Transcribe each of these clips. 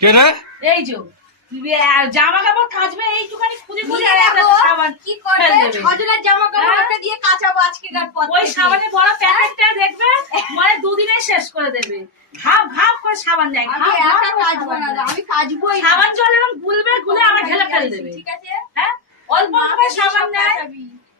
কে রে? এই যে জামা কাপড় কাচবে এইটুখানি খুঁজে খুঁজে আর একটা সাবান কি করবে? ছজনের জামা কাপড় একটা দিয়ে কাচাবো আজকে ওই সাবানে বড় প্যাকেটটা দেখবে মানে দুদিনে শেষ করে দেবে। ভাব ভাব করে সাবান দেয়। আমি একা কাচবো না, আমি কাচবোই না। সাবান জল এরকম গুলবে, গুলে আমার ঢেলে ফেলে দেবে। ঠিক আছে? হ্যাঁ, অল্প অল্প করে সাবান দেয়।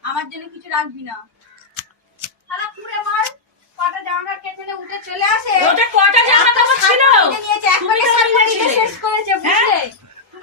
আমার জন্য কিছু রাখবি না। সারা পুরে মার কটা জামা কেচে উঠে চলে আসে। ওটা কটা জামা কাপড় ছিল? নিয়েছে এক তুমি তো প্যাকেট নিয়েছিলে। শেষ করেছে বুঝলে?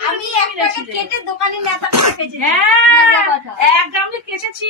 আমি এক প্যাকেট নিয়েছিলে। কেটে দোকানে নেতা করে খেয়েছি। হ্যাঁ, এক গামলি কেচেছি।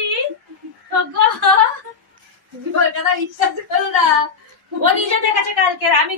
ওগো, তুমি ওর কথা বিশ্বাস করো না। ও নিজে দেখেছে কালকে। আমি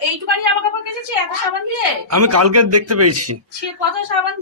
এইটুখানি জামা কাপড় কেচেছি এত সাবান দিয়ে। আমি কালকে দেখতে পেয়েছি। কত সাবান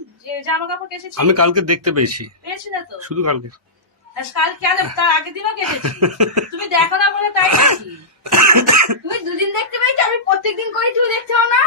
জামা কাপড় কেচেছি? আমি কালকে দেখতে পেয়েছি, পেয়েছি না তো। শুধু কালকে। কাল কেন তার আগের দিনও কেটেছি। তুমি দেখো না বলে তাই নাকি? তুমি দুদিন দেখতে পেয়েছো, আমি প্রত্যেকদিন করি, তুমি দেখতে পাও না?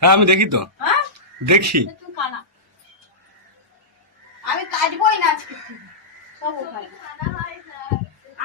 হ্যাঁ আমি দেখি তো, হ্যাঁ? দেখি। তুমি কানা। আমি কাজবই না আজকে। সব ওখানে।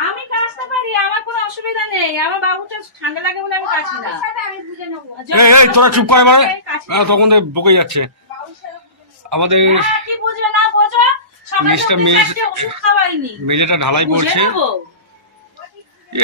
আমি কাজতে পারি, আমার কোনো অসুবিধা নেই। আমার বাবুটা ঠান্ডা লাগে বলে আমি কাছি না। বাবুর সাথে আমি বুঝে নেবো। এই তোরা চুপ করে মানে, কাছি না। তখন তো বকে যাচ্ছে বাবুর সাথে বুঝে নেবো। আমাদের। হ্যাঁ, কি বুঝবে না বোঝো? সকালে মিস্টার উঠে মিস- চারটে ওষুধ খাওয়াইনি। মেঝেটা ঢালাই বুঝে করছে, নেবো।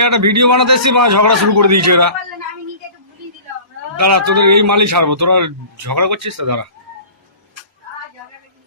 একটা ভিডিও বানাতে এসেছি, মা ঝগড়া শুরু করে দিয়েছে এরা। বললেন, আমি নিজে একটু ভুলিয়ে দিলাম। দাঁড়া, তোদের এই মালই ছাড়বো, তোরা ঝগড়া করছিস তো, দাঁড়া।